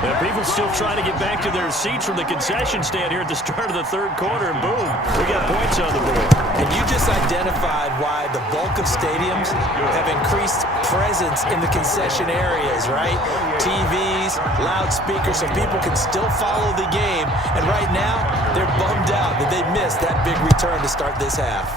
And people still trying to get back to their seats from the concession stand here at the start of the third quarter, and boom, we got points on the board. And you just identified why the bulk of stadiums have increased presence in the concession areas, right? TVs, loudspeakers, so people can still follow the game. And right now, they're bummed out that they missed that big return to start this half.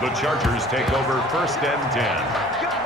The Chargers take over 1st and 10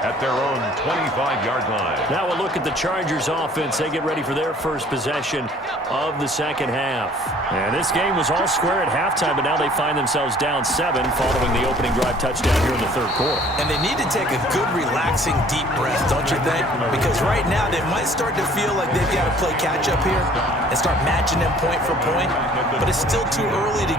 at their own 25-yard line. Now we'll look at the Chargers offense. They get ready for their first possession of the second half. And this game was all square at halftime, but now they find themselves down 7 following the opening drive touchdown here in the third quarter. And they need to take a good, relaxing, deep breath, don't you think? Because right now they might start to feel like they've got to play catch-up here and start matching them point for point. But it's still too early to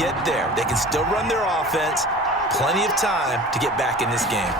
get there. They can still run their offense. Plenty of time to get back in this game.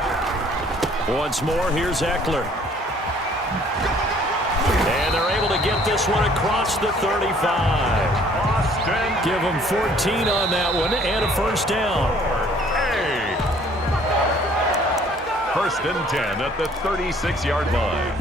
Once more, here's Eckler. And they're able to get this one across the 35. Give them 14 on that one and a first down. 1st and 10 at the 36-yard line.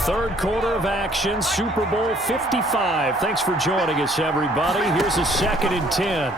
Third quarter of action, Super Bowl 55. Thanks for joining us, everybody. Here's a 2nd and 10.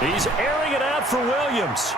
He's airing it out for Williams.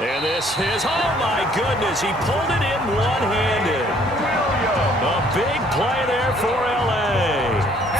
And this is, oh my goodness, he pulled it in one-handed. A big play there for L.A.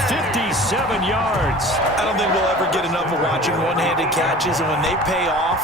57 yards. I don't think we'll ever get enough of watching one-handed catches, and when they pay off,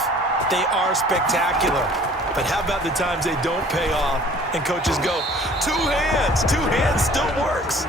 they are spectacular. But how about the times they don't pay off and coaches go, two hands still works.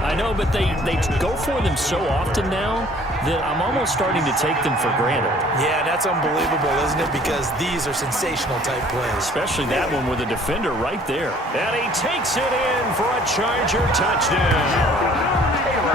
I know, but they go for them so often now that I'm almost starting to take them for granted. Yeah, that's unbelievable, isn't it? Because these are sensational type plays. Especially that one with a defender right there. And he takes it in for a Charger touchdown.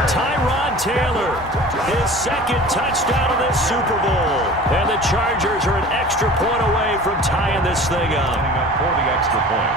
Tyrod Taylor, his 2nd touchdown of this Super Bowl. And the Chargers are an extra point away from tying this thing up. For the extra point.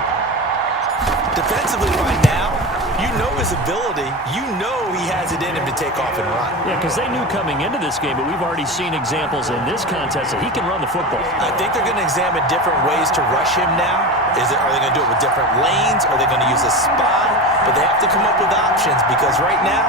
Defensively by now, you know his ability. You know he has it in him to take off and run. Yeah, because they knew coming into this game, but we've already seen examples in this contest that he can run the football. I think they're going to examine different ways to rush him now. Are they going to do it with different lanes? Are they going to use a spy? But they have to come up with options because right now,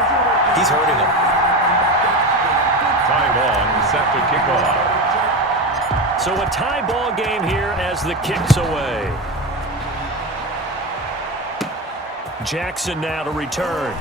he's hurting them. Ty Long set to kick off. So a tie ball game here as the kick's away. Jackson now to return.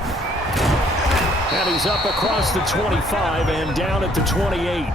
And he's up across the 25 and down at the 28.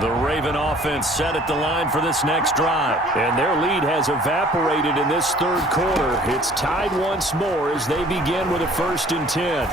The Raven offense set at the line for this next drive. And their lead has evaporated in this third quarter. It's tied once more as they begin with a 1st and 10.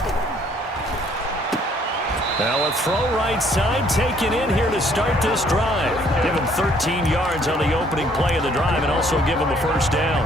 Now a throw right side taken in here to start this drive. Give him 13 yards on the opening play of the drive and also give him a first down.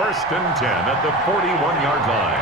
1st and 10 at the 41-yard line.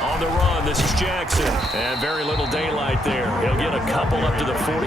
On the run, this is Jackson. And very little daylight there. He'll get a couple up to the 44.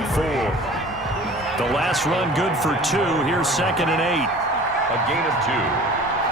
The last run good for 2. Here's 2nd and 8. A gain of 2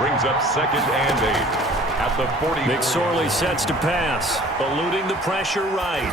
brings up 2nd and 8. At the 40. McSorley sets to pass, eluding the pressure right.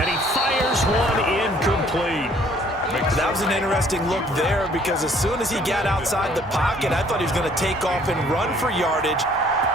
And he fires one incomplete. That was an interesting look there because as soon as he got outside the pocket, I thought he was going to take off and run for yardage.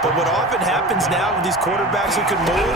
But what often happens now with these quarterbacks who can move,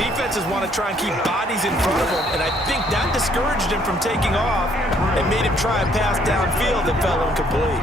defenses want to try and keep bodies in front of them, and I think that discouraged him from taking off and made him try and pass downfield that fell incomplete.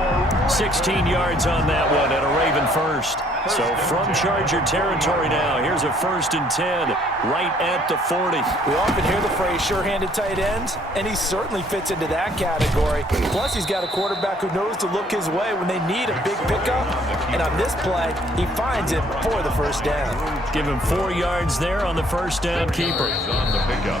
16 yards on that one and a Raven first. So from Charger territory now, here's a 1st and 10 right at the 40. We often hear the phrase sure-handed tight ends, and he certainly fits into that category. Plus, he's got a quarterback who knows to look his way when they need a big pickup. And on this play, he finds it for the first down. Give him 4 yards there on the first down keeper. On the pickup.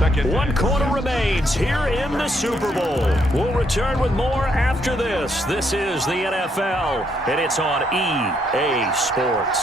1 quarter remains here in the Super Bowl. We'll return with more after this. This is the NFL, and it's on EA Sports.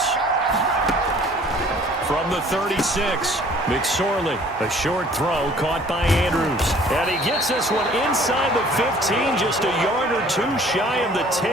from the 36. McSorley, a short throw caught by Andrews. And he gets this one inside the 15, just a yard or two shy of the 10.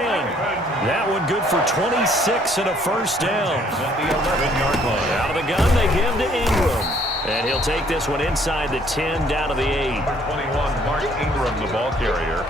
That one good for 26 and a first down. At the 11-yard line. Out of the gun, they give to Ingram. And he'll take this one inside the 10, down to the 8. Number 21, Mark Ingram, the ball carrier.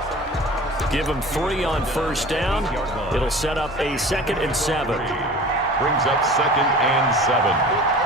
Give him 3 on first down. It'll set up a 2nd and 7. Brings up 2nd and 7.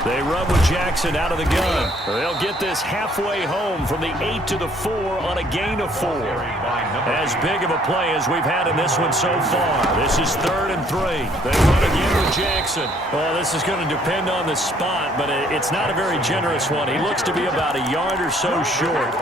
They run with Jackson out of the gun. They'll get this halfway home from the 8 to the 4 on a gain of 4. As big of a play as we've had in this one so far. This is 3rd and 3. They run again with Jackson. Well, this is going to depend on the spot, but it's not a very generous one. He looks to be about a yard or so short.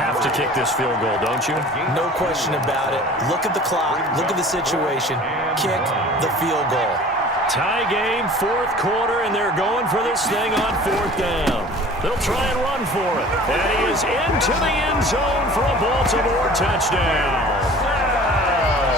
Have to kick this field goal, don't you? No question about it. Look at the clock. Look at the situation. Kick the field goal. Tie game, 4th quarter, and they're going for this thing on 4th down. They'll try and run for it. And he is into the end zone for a Baltimore touchdown.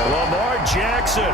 Lamar Jackson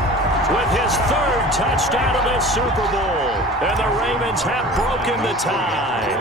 with his 3rd touchdown of this Super Bowl. And the Ravens have broken the tie.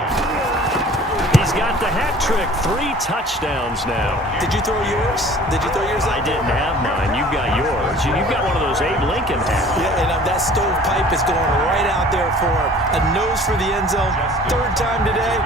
He's got the hat trick, 3 touchdowns now. Did you throw yours? Did you throw yours I out? didn't have mine. You've got yours. You've got one of those Abe Lincoln hats. Yeah, and that stovepipe is going right out there for him. A nose for the end zone. 3rd time today.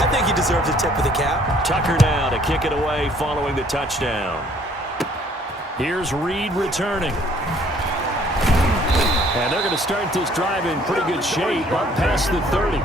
I think he deserves a tip of the cap. Tucker now to kick it away following the touchdown. Here's Reed returning. And they're going to start this drive in pretty good shape up past the 30.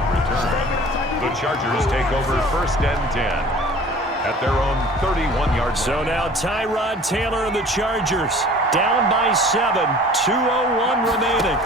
The Chargers take over 1st and 10 at their own 31-yard line. So now Tyrod Taylor and the Chargers down by 7, 2:01 remaining.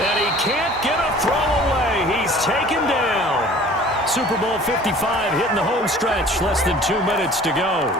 And he can't get a throw away. He's taken down. Super Bowl 55 hitting the home stretch, less than 2 minutes to go.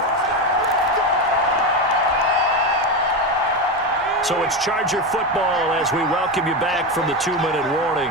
So it's Charger football as we welcome you back from the 2-minute warning.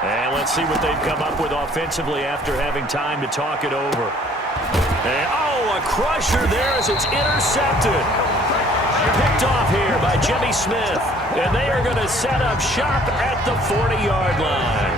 And let's see what they've come up with offensively after having time to talk it over. And, a crusher there as it's intercepted. Picked off here by Jimmy Smith. And they are going to set up shop at the 40-yard line.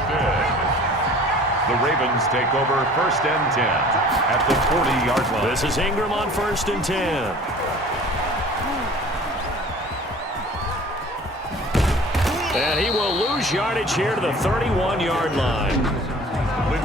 The Ravens take over 1st and 10 at the 40-yard line. This is Ingram on 1st and 10. And he will lose yardage here to the 31-yard line.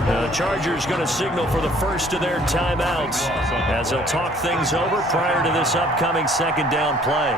The Chargers going to signal for the first of their timeouts as they'll talk things over prior to this upcoming 2nd down play.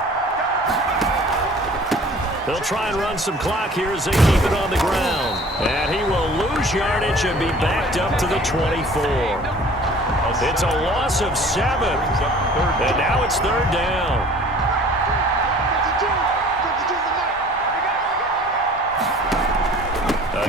They'll try and run some clock here as they keep it on the ground. And he will lose yardage and be backed up to the 24. It's a loss of 7. And now it's 3rd down.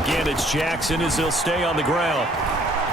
Again, it's Jackson as he'll stay on the ground.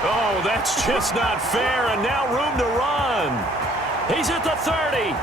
Oh, that's just not fair, and now room to run. He's at the 30.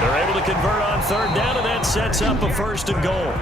They're able to convert on 3rd down, and that sets up a 1st and goal.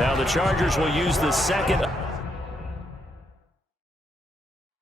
Now the Chargers will use the 2nd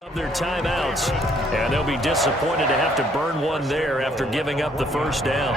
of their timeouts, and they'll be disappointed to have to burn one there after giving up the 1st down.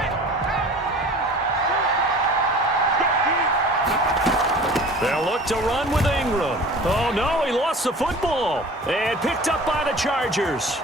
They'll look to run with Ingram. Oh, no, he lost the football. And picked up by the Chargers.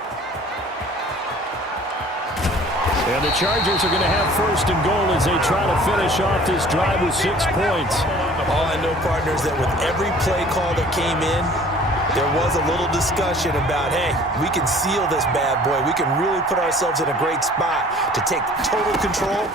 And the Chargers are going to have 1st and goal as they try to finish off this drive with 6 points. All I know, partners, that with every play call that came in, there was a little discussion about, hey, we can seal this bad boy. We can really put ourselves in a great spot to take total control.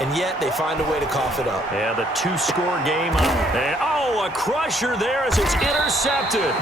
And yet they find a way to cough it up. Yeah, the 2-score game. And, a crusher there as it's intercepted.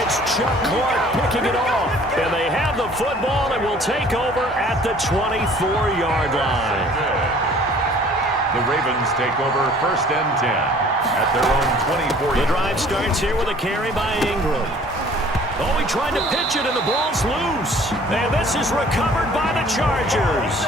It's Chuck Clark picking it off. And they have the football and will take over at the 24-yard line. The Ravens take over 1st and 10 at their own 24. The drive starts here with a carry by Ingram. Oh, he tried to pitch it and the ball's loose. And this is recovered by the Chargers.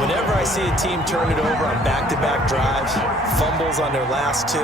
Whenever I see a team turn it over on back-to-back drives, fumbles on their last 2,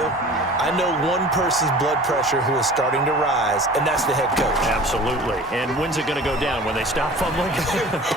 I know one person's blood pressure who is starting to rise, and that's the head coach. Absolutely. And when's it going to go down? When they stop fumbling?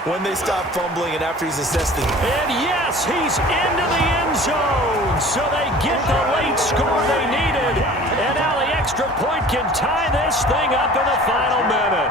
When they stop fumbling and after he's assessed it. And yes, he's into the end zone. So they get the late score they needed. And now the extra point can tie this thing up in the final minute.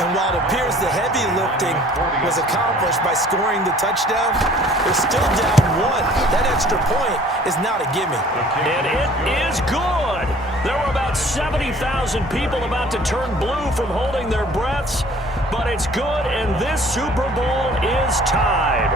And while it appears the heavy lifting was accomplished by scoring the touchdown, they're still down one. That extra point is not a gimme. And it is good. There were about 70,000 people about to turn blue from holding their breaths, but it's good, and this Super Bowl is tied.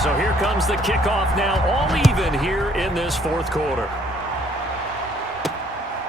So here comes the kickoff now, all even here in this fourth quarter.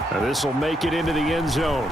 Now this will make it into the end zone.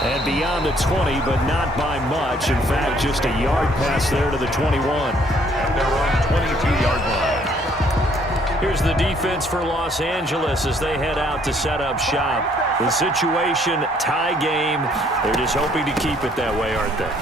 And beyond the 20, but not by much. In fact, just a yard pass there to the 21. At their own 22-yard line. Here's the defense for Los Angeles as they head out to set up shop. The situation, tie game. They're just hoping to keep it that way, aren't they?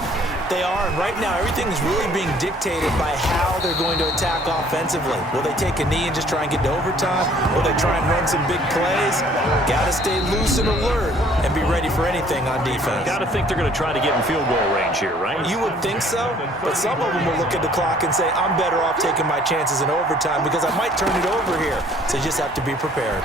They are, and right now everything is really being dictated by how they're going to attack offensively. Will they take a knee and just try and get to overtime? Will they try and run some big plays? Got to stay loose and alert and be ready for anything on defense. Got to think they're going to try to get in field goal range here, right? You would think so, but some of them will look at the clock and say, I'm better off taking my chances in overtime because I might turn it over here. So you just have to be prepared.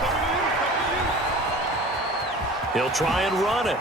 He'll try and run it.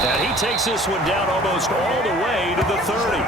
And he takes this one down almost all the way to the 30.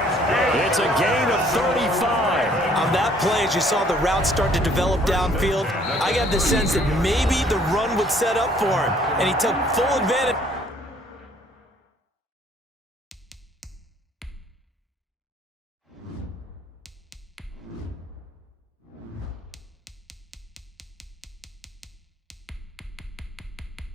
It's a gain of 35. On that play, as you saw the route start to develop downfield, I got the sense that maybe the run would set up for him, and he took full advantage.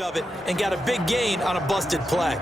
Of it and got a big gain on a busted play.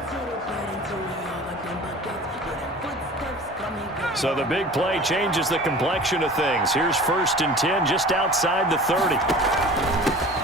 So the big play changes the complexion of things. Here's 1st and 10 just outside the 30.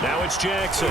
Now it's Jackson.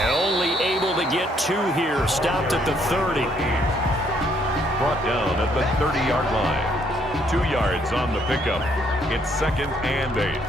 And only able to get 2 here. Stopped at the 30. Brought down at the 30-yard line. 2 yards on the pickup. It's 2nd and 8.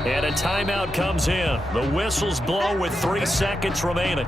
And a timeout comes in. The whistles blow with 3 seconds remaining.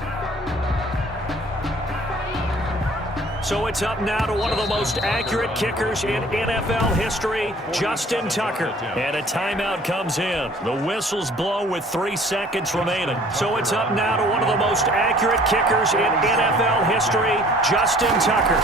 So it's up now to one of the most accurate kickers in NFL history, Justin Tucker. And a timeout comes in. The whistles blow with 3 seconds remaining. So it's up now to one of the most accurate kickers in NFL history, Justin Tucker.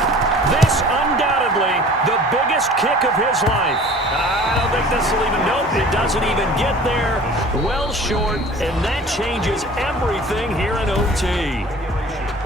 This undoubtedly the biggest kick of his life. I don't think this will even, nope, it doesn't even get there. Well short, and that changes everything here in OT.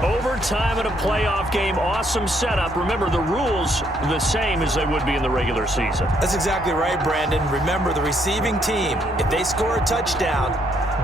Overtime in a playoff game, awesome setup. Remember, the rules the same as they would be in the regular season. That's exactly right, Brandon. Remember, the receiving team, if they score a touchdown,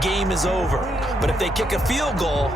game is over. But if they kick a field goal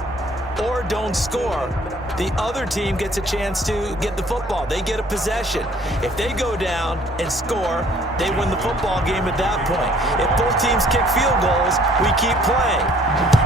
or don't score, the other team gets a chance to get the football. They get a possession. If they go down and score, they win the football game at that point. If both teams kick field goals, we keep playing.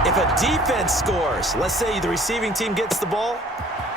If a defense scores, let's say the receiving team gets the ball,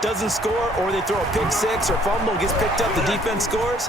doesn't score, or they throw a pick six or fumble, gets picked up, the defense scores,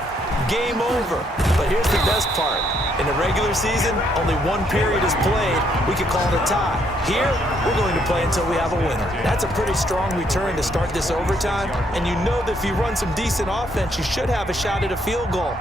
game over. But here's the best part. In the regular season, only 1 period is played. We could call it a tie. Here, we're going to play until we have a winner. That's a pretty strong return to start this overtime, and you know that if you run some decent offense, you should have a shot at a field goal.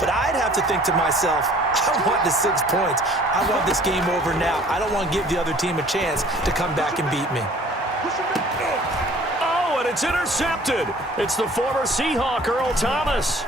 But I'd have to think to myself, I want the 6 points. I want this game over now. I don't want to give the other team a chance to come back and beat me. Oh, and it's intercepted. It's the former Seahawk, Earl Thomas.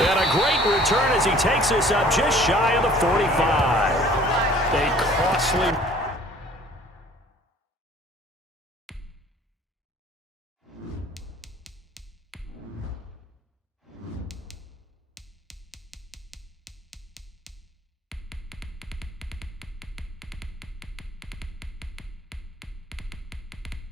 And a great return as he takes this up just shy of the 45. A costly...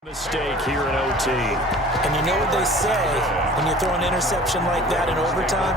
Mistake here in OT. And you know what they say, when you throw an interception like that in overtime,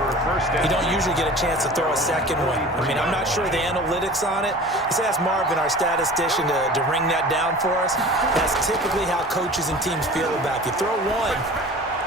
you don't usually get a chance to throw a second one. I mean, I'm not sure the analytics on it. Let's ask Marvin, our statistician, to ring that down for us. That's typically how coaches and teams feel about it. If you throw one,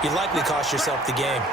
you likely cost yourself the game.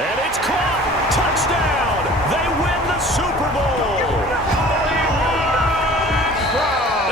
And it's caught. Touchdown. They win the Super Bowl.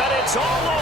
And it's all over.